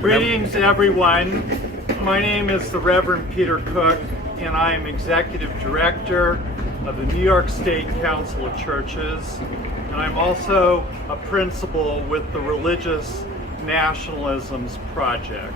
Greetings, everyone. My name is the Reverend Peter Cook, and I am Executive Director of the New York State Council of Churches, and I'm also a principal with the Religious Nationalisms Project.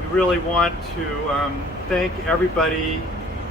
We really want to thank everybody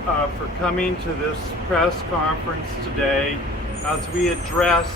for coming to this press conference today as we address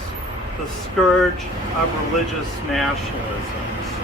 the scourge of religious nationalisms.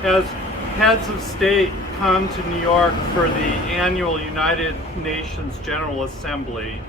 As heads of state come to New York for the annual United Nations General Assembly,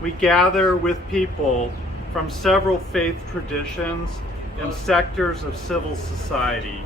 we gather with people from several faith traditions and sectors of civil society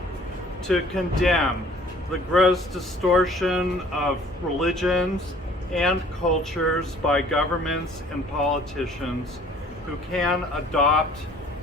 to condemn the gross distortion of religions and cultures by governments and politicians who can adopt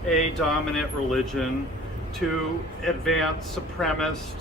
a dominant religion to advance supremacist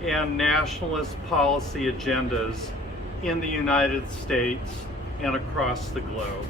and nationalist policy agendas in the United States and across the globe.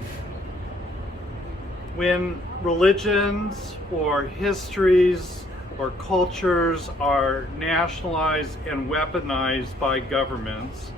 When religions or histories or cultures are nationalized and weaponized by governments,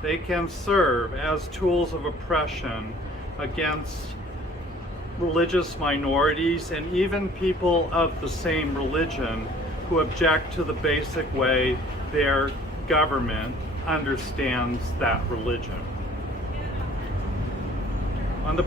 they can serve as tools of oppression against religious minorities and even people of the same religion who object to the basic way their government understands that religion. On the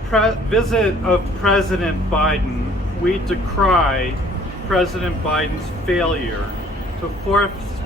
visit of President Biden, we decry President Biden's failure to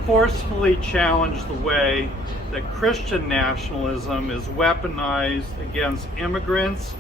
forcefully challenge the way that Christian nationalism is weaponized against immigrants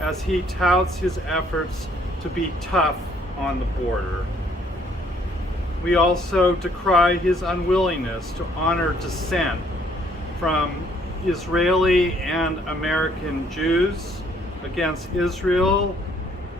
as he touts his efforts to be tough on the border. We also decry his unwillingness to honor dissent from Israeli and American Jews against Israel,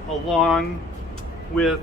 along with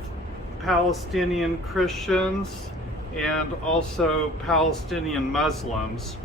Palestinian Christians and also Palestinian Muslims,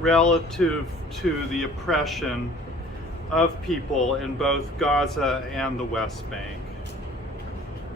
relative to the oppression of people in both Gaza and the West Bank.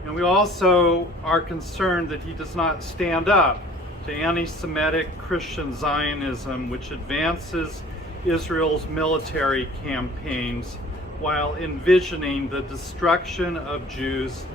And we also are concerned that he does not stand up to anti-Semitic Christian Zionism, which advances Israel's military campaigns while envisioning the destruction of Jews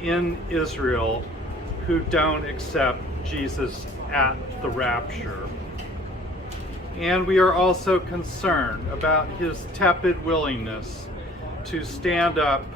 in Israel who don't accept Jesus at the rapture. And we are also concerned about his tepid willingness to stand up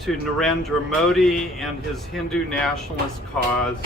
to Narendra Modi and his Hindu nationalist cause,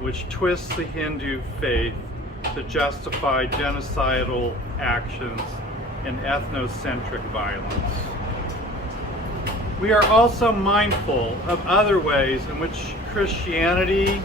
which twists the Hindu faith to justify genocidal actions and ethnocentric violence. We are also mindful of other ways in which Christianity,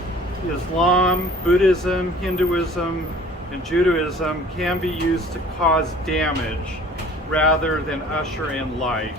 Islam, Buddhism, Hinduism, and Judaism can be used to cause damage rather than usher in life.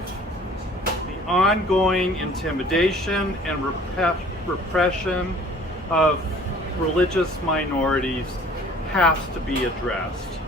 The ongoing intimidation and repression of religious minorities has to be addressed.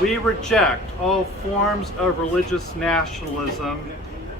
We reject all forms of religious nationalism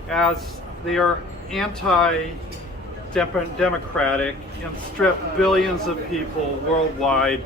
as they are anti-democratic and strip billions of people worldwide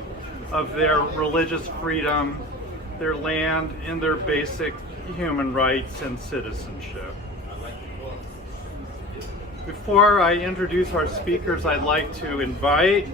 of their religious freedom, their land, and their basic human rights and citizenship. Before I introduce our speakers, I'd like to invite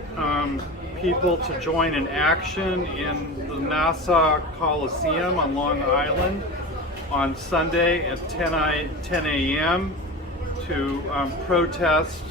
people to join in action in the Nassau Coliseum on Long Island on Sunday at 10 a.m. to protest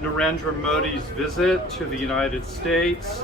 Narendra Modi's visit to the United States.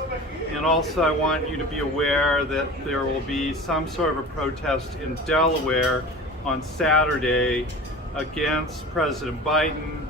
And also I want you to be aware that there will be some sort of a protest in Delaware on Saturday against President Biden,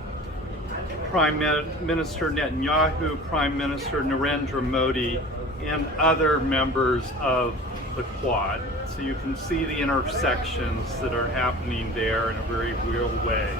Prime Minister Netanyahu, Prime Minister Narendra Modi, and other members of the Quad. So you can see the intersections that are happening there in a very real way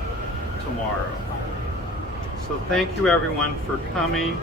tomorrow. So thank you everyone for coming,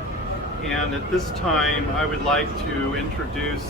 and at this time I would like to introduce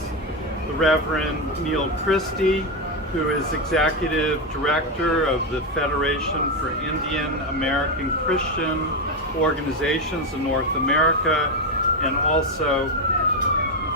the Reverend Neil Christie, who is Executive Director of the Federation for Indian American Christian Organizations in North America, and also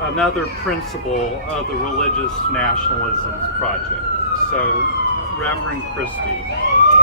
another principal of the Religious Nationalism Project. So, Reverend Christie.